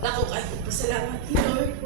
Ako kayo, pasalamat ni Lord.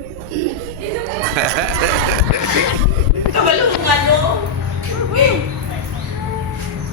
Kabalo ng ano?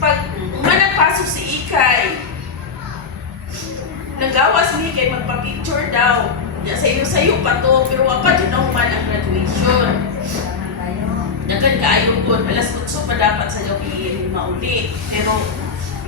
Pag managpasok si Ikay, nagawas ni Ikay magpa-picture daw. Ya sayo pa to, pero wapa din ako man ang graduation. Dagan kaayong doon, alas 8 pa dapat sa gabi mauli. Pero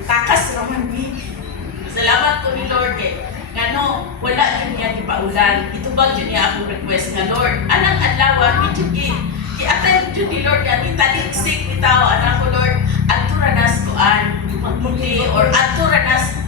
takas naman ni. Salamat ko ni Lord eh. Ngano, wala din niya di paulan. Ito ba yun niya akong request nga Lord? Anang adlawan, medyo i-attend yun ni Lord yan. Italiksik ni tao, anak ko Lord. Adto ranas kuan, magmuli, or adto ranas.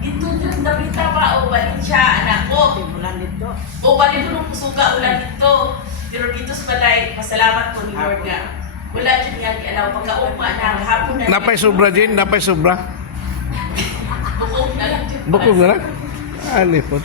Ito yung nabita ba o balin siya, anak ko. Ulan dito. O balin ko nung pusuga ulan dito. Pero dito sa balay, pasalamat ko ni Lord nga. Wala dyan nga alaw. Pagka-uma na, hapon na. Napay sobra din, napay sobra. Bukog na lang dyan. Bukog na lang. Alipot.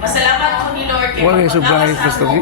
Pasalamat ko ni Lord kay Wala yung sobrahin, Pastor G.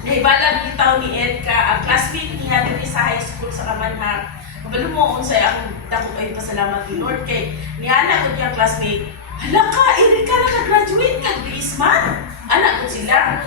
Nahibalag bitaw ni Edka, ang classmate niya din sa high school sa Kamanhag. Kabalo mo unsay akong dako ay pasalamat ni Lord kay niana ko niya classmate. Hala ka, Erika naka-graduate ka Christmas. Anak ko sila.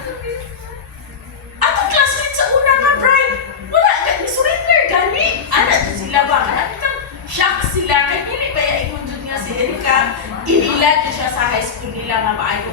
Atong classmate sa una nga bride. Wala ka ni surrender gani. Anak ko sila ba? Anak kang shock sila kay dili ba ya ingon jud nga si Erika inilad siya sa high school nila nga maayo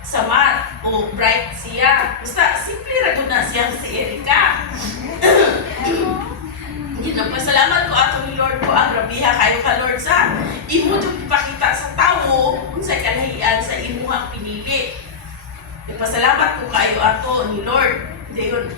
sa math o bright siya. Basta, simple ra na siya si Erika. Hindi na pasalamat ko ato ni Lord ko ang grabiha kayo ka Lord sa imo yung ipakita sa tao kung sa kalahian sa imo ang pinili. Pasalamat ko kayo ato ni Lord. Dayon,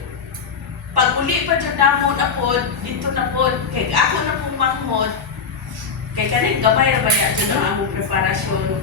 pag uli pa dyan namon apod, dito na pod, kay ako na pong manghod, kay kanin gamay ra ba yan dyan ang among preparasyon.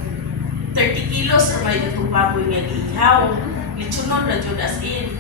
30 kilos na may itong baboy nga ihaw. Litsunon na dyan as in.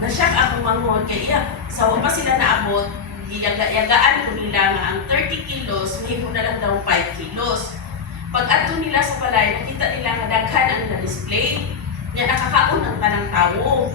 Nasyak ako manghod kay iya. Sawa pa sila naabot, yagaan ko nila nga ang 30 kilos, may na lang daw 5 kilos. Pag ato nila sa balay, nakita nila nga daghan ang na-display. Nga nakakaon ang tanang tao.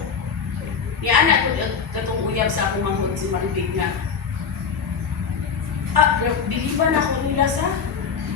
Ni anak ko katong uyab sa akong manghod si Maribig nga. Biliban ako nila sa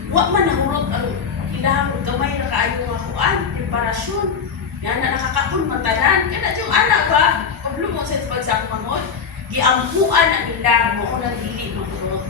wa man nahurot ang ilahang gamay na kaayo nga kuan, preparasyon. Yan na nakakapon matanan. Kaya yung anak ba, pablo mo sa tupag sa akong manghod, giampuan ang nila mo ko nang dili mahurot.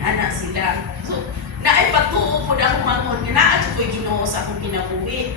Anak sila. So, naay patuo po na akong manghod, nga naadyo ko'y Ginoo sa akong kinabuhi.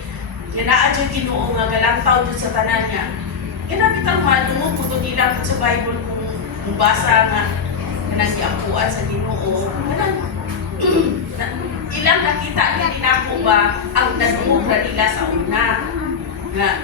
Nga naadyo Ginoo nga galantaw dun sa tanan niya. Kinabitang malungo po doon nila po sa Bible kung mubasa nga nagsiampuan sa Ginoo. Ilang nakita nila ko ba ang nanumubra nila sa una nga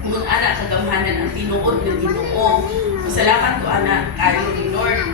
kung anak kagamhanan ang tinuod ng Ginoo. Pasalamat ko anak kayo ni Lord.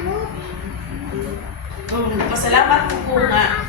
Pasalamat ko nga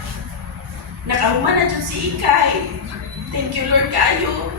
nakahuman na dyan si Ikay. Thank you Lord kayo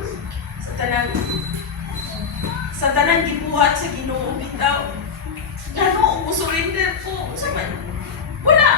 sa tanang gibuhat sa Ginoo bitaw. Ano, umusurrender ko. Wala.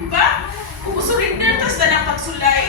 Diba? Umusurrender tas na ng pagsulay.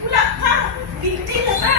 Wala ka. Pildi na ka.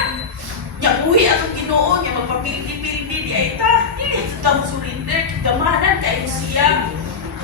Uwi atong Ginoo niya magpapildi-pildi di ay ta. Dili ka musurrender. Gamanan kayo siya.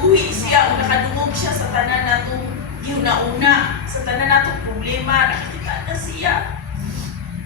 Uwi siya o nakadungog siya sa tanan natong una-una. Sa tanan natong problema. Nakikita na siya.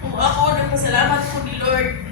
Ako, nagpasalamat ko ni Lord.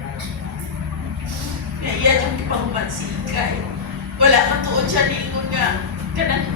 Kaya yan yung ipanguman si Ikay. Wala matuod siya niingon nga. Kanang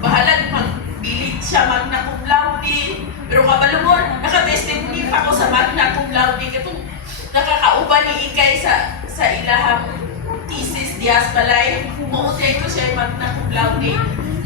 bahalag magbilit siya magna cum laude. Pero kabalo mo, nakatestimony pa ako sa magna cum laude. Katong nakakauban ni Ikay sa ilahang thesis dias balay. Muutay ko siya magna cum laude.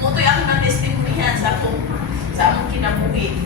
Mutoy ako ng testimonyhan sa among kinabuhi.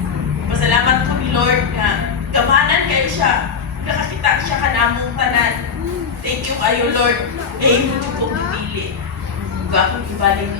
Pasalamat ko ni Lord nga gamanan kayo siya. Nakakita siya kanamong tanan. Thank you kayo Lord. Ngayon mo ko pipili. Huwag akong ibalik.